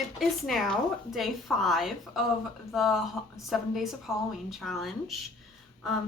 It is now day 5 of the 7 Days of Halloween challenge.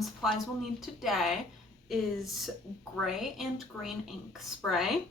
Supplies we'll need today is gray and green ink spray,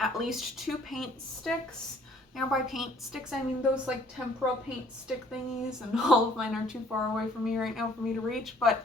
at least 2 paint sticks. Now by paint sticks, I mean those like tempera paint stick thingies, and all of mine are too far away from me right now for me to reach, but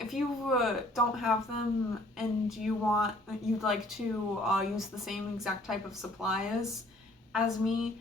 if you don't have them and you'd like to use the same exact type of supplies as me,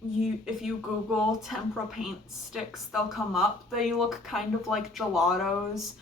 if you Google tempera paint sticks, they'll come up. They look kind of like gelatos.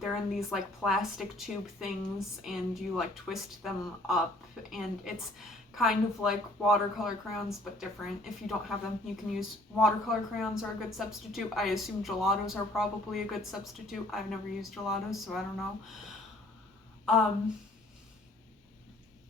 They're in these like plastic tube things, and you like twist them up, and it's kind of like watercolor crayons but different. If you don't have them, you can use watercolor crayons, are a good substitute. I assume gelatos are probably a good substitute. I've never used gelatos, so I don't know.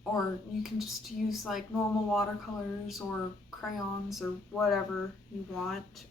Or you can just use like normal watercolors or crayons or whatever you want.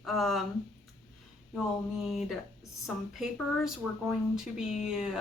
You'll need some papers. We're going to be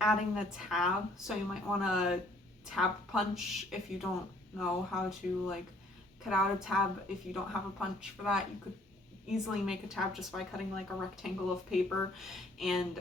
adding the tab, so you might want to tab punch if you don't know how to like cut out a tab. If you don't have a punch for that, you could easily make a tab just by cutting like a rectangle of paper and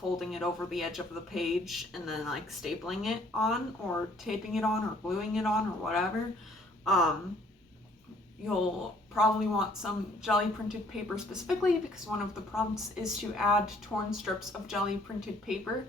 folding it over the edge of the page and then like stapling it on or taping it on or gluing it on or whatever. You'll probably want some jelly printed paper specifically because one of the prompts is to add torn strips of jelly printed paper.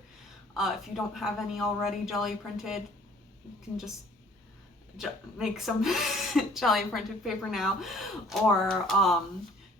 If you don't have any already jelly printed, you can just make some jelly printed paper now, or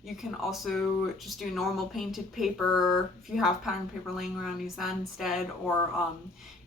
you can also just do normal painted paper. If you have pattern paper laying around, use that instead, or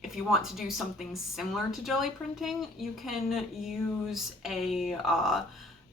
if you want to do something similar to jelly printing, you can use a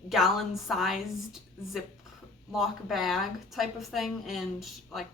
gallon-sized Ziploc bag type of thing and like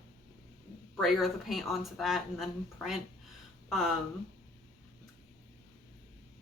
brayer the paint onto that and then print.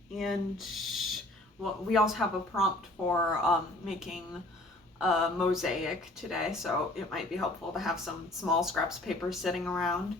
And well, we also have a prompt for making a mosaic today, so it might be helpful to have some small scraps of paper sitting around.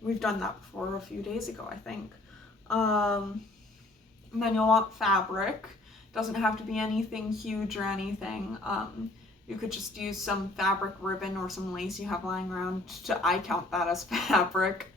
We've done that before a few days ago, I think. And then you'll want fabric. Doesn't have to be anything huge or anything. You could just use some fabric ribbon or some lace you have lying around. I count that as fabric.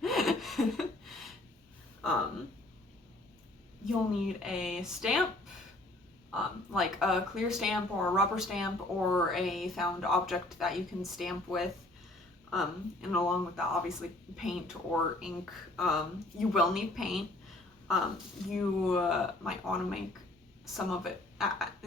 You'll need a stamp, like a clear stamp or a rubber stamp or a found object that you can stamp with. And along with that, obviously paint or ink. You will need paint. You might want to make some of it,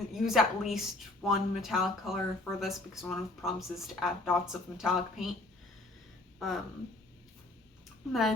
use at least one metallic color for this because one of the prompts is to add dots of metallic paint. Then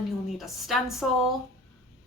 you'll need a stencil,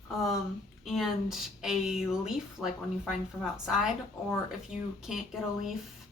and a leaf, like one you find from outside, or if you can't get a leaf,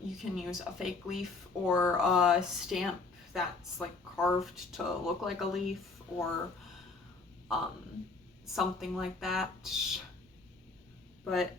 you can use a fake leaf or a stamp that's like carved to look like a leaf, or something like that. But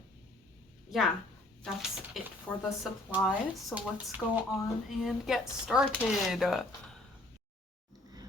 yeah, that's it for the supplies, so let's go on and get started.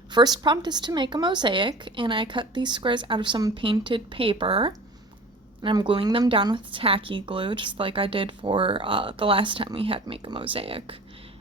First prompt is to make a mosaic, and I cut these squares out of some painted paper, and I'm gluing them down with tacky glue, just like I did for the last time we had make a mosaic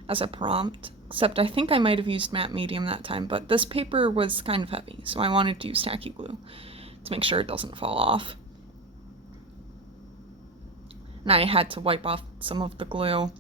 as a prompt, except I think I might have used matte medium that time, but this paper was kind of heavy, so I wanted to use tacky glue to make sure it doesn't fall off. And I had to wipe off some of the glue.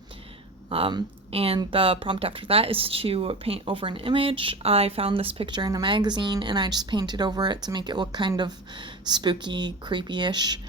And the prompt after that is to paint over an image. I found this picture in a magazine and I just painted over it to make it look kind of spooky, creepy-ish.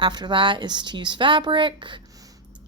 After that is to use fabric,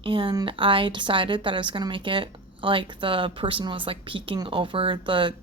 and I decided that I was going to make it like the person was like peeking over the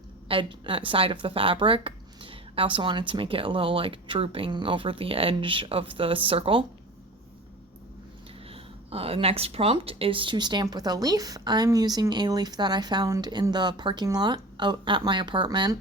side of the fabric. I also wanted to make it a little like drooping over the edge of the circle. Next prompt is to stamp with a leaf. I'm using a leaf that I found in the parking lot out at my apartment,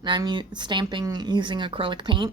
and I'm stamping using acrylic paint.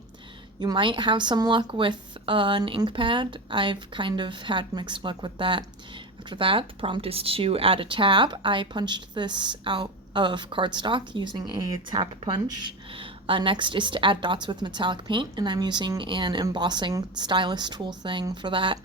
You might have some luck with an ink pad. I've kind of had mixed luck with that. After that, the prompt is to add a tab. I punched this out of cardstock using a tab punch. Next is to add dots with metallic paint, and I'm using an embossing stylus tool thing for that.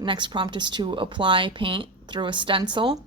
Next prompt is to apply paint through a stencil.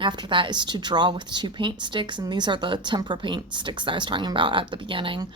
After that is to draw with 2 paint sticks, and these are the tempera paint sticks that I was talking about at the beginning.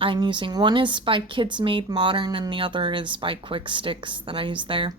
I'm using, one is by Kids Made Modern and the other is by Quick Sticks that I use there.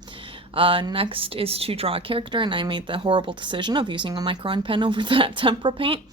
Next is to draw a character, and I made the horrible decision of using a micron pen over that tempera paint.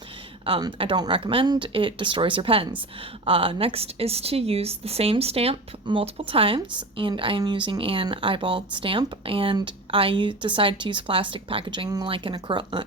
I don't recommend, it destroys your pens. Next is to use the same stamp multiple times, and I'm using an eyeball stamp, and I decided to use plastic packaging like an acrylic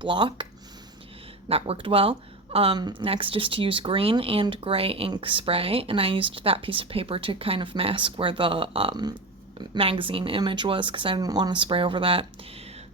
block. That worked well. Next is to use green and gray ink spray, and I used that piece of paper to kind of mask where the magazine image was because I didn't want to spray over that.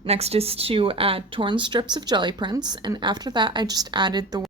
Next is to add torn strips of jelly prints, and after that I just added the